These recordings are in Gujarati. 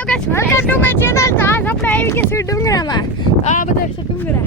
Hello guys welcome to my channel. તો આજ આપણે આવી ગયા છીએ ડુંગરામાં. આ બધા છે ડુંગરા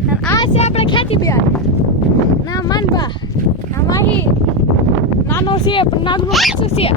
અને આ છે આપણે ખેતી બિહાર ના માનભા ના માહી નાનો છે પણ નાગનો શું છે.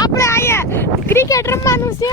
આપણે આયા ક્રિકેટ રમવાનું છે.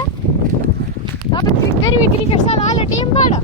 આપણે કરવી ક્રિકેટ. ચાલો હાલે ટીમ પાડો.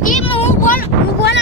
ટીમ હું બોલર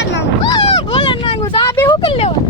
માંગુ તો આ બે હું કરી લેવા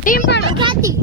ટીમ પાડો ખેતી.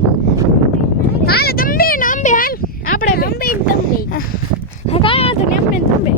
હાલે તમે ને અંબે હાલ આપણે અંબે તમે હા કાયા તો ને અંબે તમે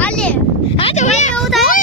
હાલે હા તો હોય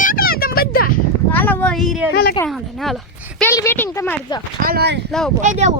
એકલા તમે બધા હાલો વહી રે હાલો કાયા હાલો પેલી બેટિંગ તમારી જો હાલો લાવો બોલ એ દેવો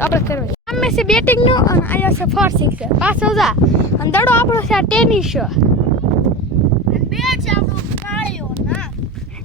આપણે કરવા અમે છે બેટિંગ નો અને આયા છે 4-6 છે પાછો જા અને દડો આપણો છે ટેનિસ છે અને બેટ છે આપણો કાળિયો ના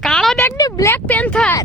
કાળો બેગ ને બ્લેક પેન્થર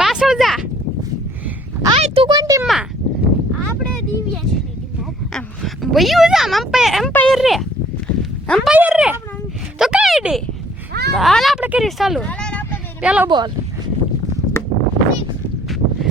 પાછો જા આય તું કોણ ટીમ માં આપણે દિવ્યા છે વયું જામ એમ્પાયર રે તો કઈ દે હાલ આપણે કરી ચાલુ પેલો બોલ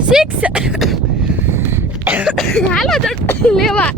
6 હાલો તો લેવા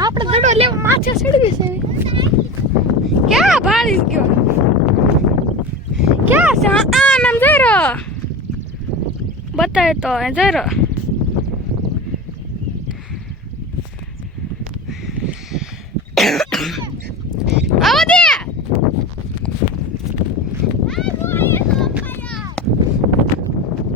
આપણે દડો લેવા માથે ચડવી છે ક્યાં ભાળી ગયો ક્યાં છે આ નામ જરો બતાય તો જરો આવો દે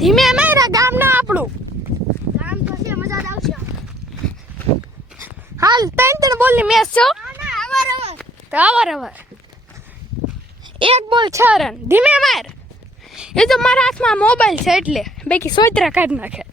ધીમે મારા ગામ ના આપણું ગામ તો છે મજા આવશે. હાલ ત્રણ બોલ ની મેચ છો તો અવાર એક બોલ 6 રન. ધીમે માર એ તો મારા હાથમાં મોબાઈલ છે એટલે બાકી સોતરા કાઢી નાખે.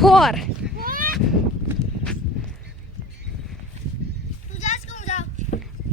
4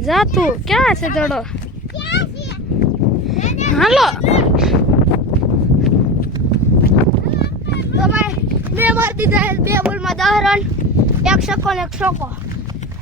જા તું ક્યાં છે દડો હાલો બે માર દીધા 2 બોલમાં 10 રન 1 છક્કો ને 1 ચોકો.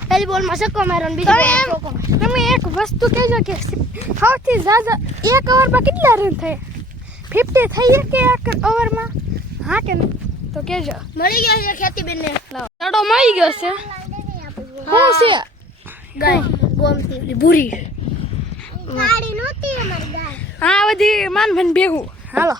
પહેલી બોલમાં છક્કો માર્યો ને બીજી ચોકો. તમે એક વસ્તુ કહેજો કે સૌથી જ્યાદા એક ઓવરમાં કેટલા રન થાય 50 થઈ કે એક ઓવરમાં હા કે નહીં તો કહેજો. મળી ગયો છે ખેતી બેન ને દડો મળી ગયો છે. શું છે ગાય ગોમતી ભૂરી ગાડી નહોતી અમારી ગાય હા બધી માનભન ભેગું હાલો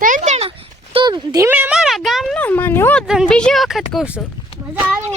તને તું ધીમે મારા ગામ ન માને હો તને બીજી વખત કહું છું મજા આવે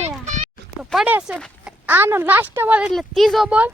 તો પડે છે આનો લાસ્ટ બોલ એટલે ત્રીજો બોલ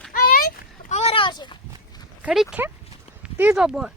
ઓવર આવશે ઘડીક છે ત્રીજો બોલ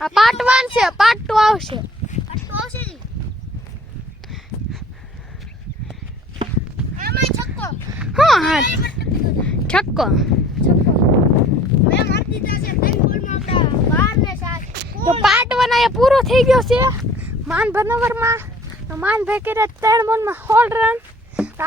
આ પાર્ટ 1 છે પાર્ટ 2 આવશે એમાં છક્કો હા છક્કો મે મારતી જાશે 3 બોલમાં આપડા 12 ને 7 તો પાર્ટ 1 આ પૂરો થઈ ગયો છે માનભન ઓવરમાં. માનભાઈ કરે 3 બોલમાં 16 રન.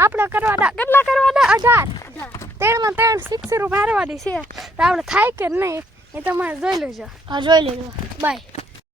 આપણે કરવાના કેટલા કરવાના 18 3 માં 3 સિક્સર મારવાની છે. તો આપણે થાય કે નહીં એ તમારે જોઈ લેજો. હા જોઈ લેજો બાય.